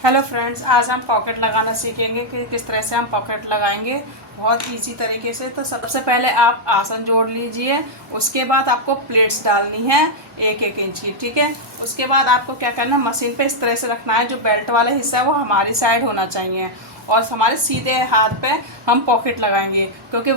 Hello friends, आज हम pocket लगाना सीखेंगे कि किस तरह से हम पॉकेट लगाएंगे बहुत इजी तरीके से। तो सबसे पहले आप आसन जोड़ लीजिए। उसके बाद आपको प्लेट्स डालनी है 1-1 इंच की, ठीक है। उसके बाद आपको क्या करना है, मशीन पे इस तरह से रखना है, जो बेल्ट वाला हिस्सा है वो हमारी साइड होना चाहिए और हमारे सीधे हाथ पे हम पॉकेट लगाएंगे, क्योंकि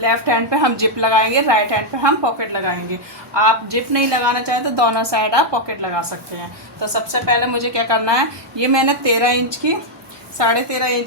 लेफ्ट हैंड पे हम जिप लगाएंगे, राइट हैंड पे हम पॉकेट लगाएंगे। आप जिप नहीं लगाना चाहें तो दोनों साइड आप पॉकेट लगा सकते हैं। तो सबसे पहले मुझे क्या करना है, ये मैंने 13 इंच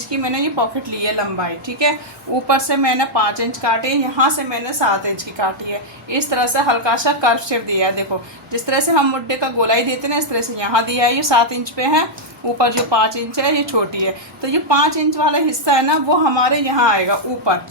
की मैंने ये पॉकेट ली है लंबाई, ठीक है। ऊपर से मैंने 5 इंच काटे, यहाँ से मैंने 7 इंच की काटी है। इस तरह से हल्का सा कर्व शेप दिया है। देखो, जिस तरह से हम मुड्डे का गोलाई देते हैं ना, इस तरह से यहाँ दिया है। ये 7 इंच पे है, ऊपर जो 5 इंच है ये छोटी है। तो ये 5 इंच वाला हिस्सा है ना, वो हमारे यहाँ आएगा ऊपर,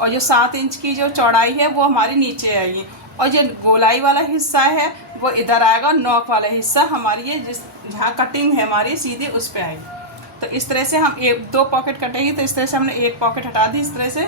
और जो 7 इंच की जो चौड़ाई है वो हमारी नीचे आएगी, और जो गोलाई वाला हिस्सा है वो इधर आएगा। नॉक वाला हिस्सा हमारी ये जहाँ कटिंग है हमारी सीधी उस पर आएगी। तो इस तरह से हम 1-2 पॉकेट कटेंगे। तो इस तरह से हमने 1 पॉकेट हटा दी इस तरह से,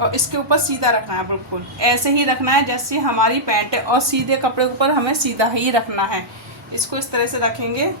और इसके ऊपर सीधा रखना है, बिल्कुल ऐसे ही रखना है जैसे हमारी पैंट है, और सीधे कपड़े के ऊपर हमें सीधा ही रखना है। इसको इस तरह से रखेंगे।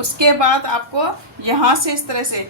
उसके बाद आपको यहाँ से इस तरह से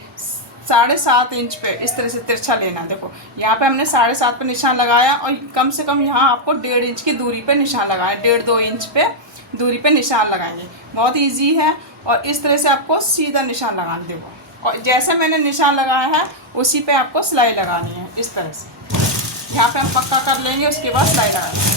7.5 इंच पे इस तरह से तिरछा लेना। देखो, यहाँ पे हमने 7.5 पे निशान लगाया, और कम से कम यहाँ आपको 1.5 इंच की दूरी पे निशान लगाया। 1.5-2 इंच पे दूरी पे निशान लगाएंगे। बहुत इजी है। और इस तरह से आपको सीधा निशान लगाना। देखो, और जैसे मैंने निशान लगाया है उसी पे आपको सिलाई लगानी है। इस तरह से यहाँ पे हम पक्का कर लेंगे, उसके बाद सिलाई लगाएंगे।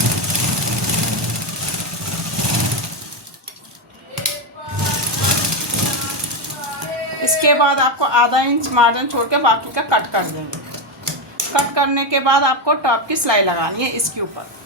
इसके बाद आपको आधा इंच मार्जिन छोड़ के बाकी का कट कर देंगे। कट करने के बाद आपको टॉप की सिलाई लगानी है इसके ऊपर।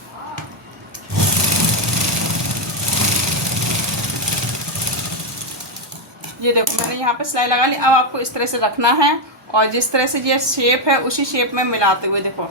ये देखो, मैंने यहाँ पे सिलाई लगा ली। अब आपको इस तरह से रखना है, और जिस तरह से ये शेप है उसी शेप में मिलाते हुए, देखो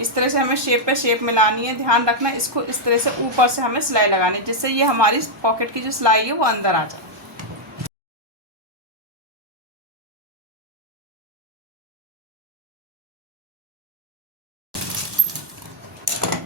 इस तरह से हमें शेप पे शेप मिलानी है। ध्यान रखना, इसको इस तरह से ऊपर से हमें सिलाई लगानी है, जिससे ये हमारी पॉकेट की जो सिलाई है वो अंदर आ जाए।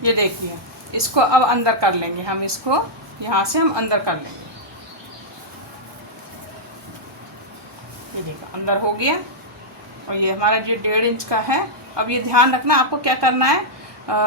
ये देखिए, इसको अब अंदर कर लेंगे हम। इसको यहाँ से हम अंदर कर लेंगे। ये देखो, अंदर हो गया। और ये हमारा जो 1.5 इंच का है। अब ये ध्यान रखना, आपको क्या करना है,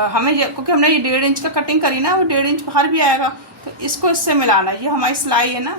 हमें ये, क्योंकि हमने ये 1.5 इंच का कटिंग करी ना, वो 1.5 इंच बाहर भी आएगा। तो इसको इससे मिलाना। ये हमारी सिलाई है ना,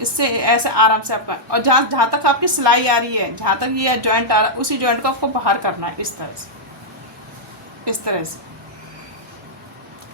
इससे ऐसे आराम से आपका, और जहाँ तक आपकी सिलाई आ रही है, जहाँ तक ये जॉइंट आ रहा है, उसी जॉइंट को आपको बाहर करना है। इस तरह से, इस तरह से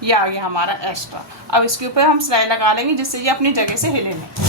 ये आ गया हमारा एक्स्ट्रा। अब इसके ऊपर हम सिलाई लगा लेंगे, जिससे ये अपनी जगह से हिले नहीं।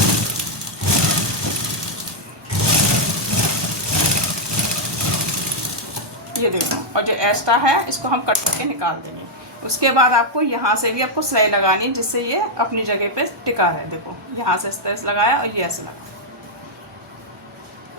ये देखो, और जो एक्स्ट्रा है इसको हम कट करके निकाल देंगे। उसके बाद आपको यहाँ से भी आपको सिलाई लगानी है, जिससे ये अपनी जगह पे टिका है। देखो, यहाँ से इस तरह से लगाया, और ये ऐसे लगा,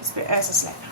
इस पर ऐसे सिलाई।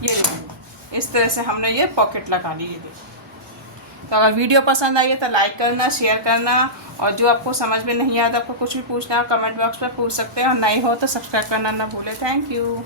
ये देखो, इस तरह से हमने ये पॉकेट लगा ली। ये देखो। तो अगर वीडियो पसंद आई है तो लाइक करना, शेयर करना, और जो आपको समझ में नहीं आता, आपको कुछ भी पूछना है कमेंट बॉक्स पर पूछ सकते हैं, और नए हो तो सब्सक्राइब करना ना भूलें। Thank you.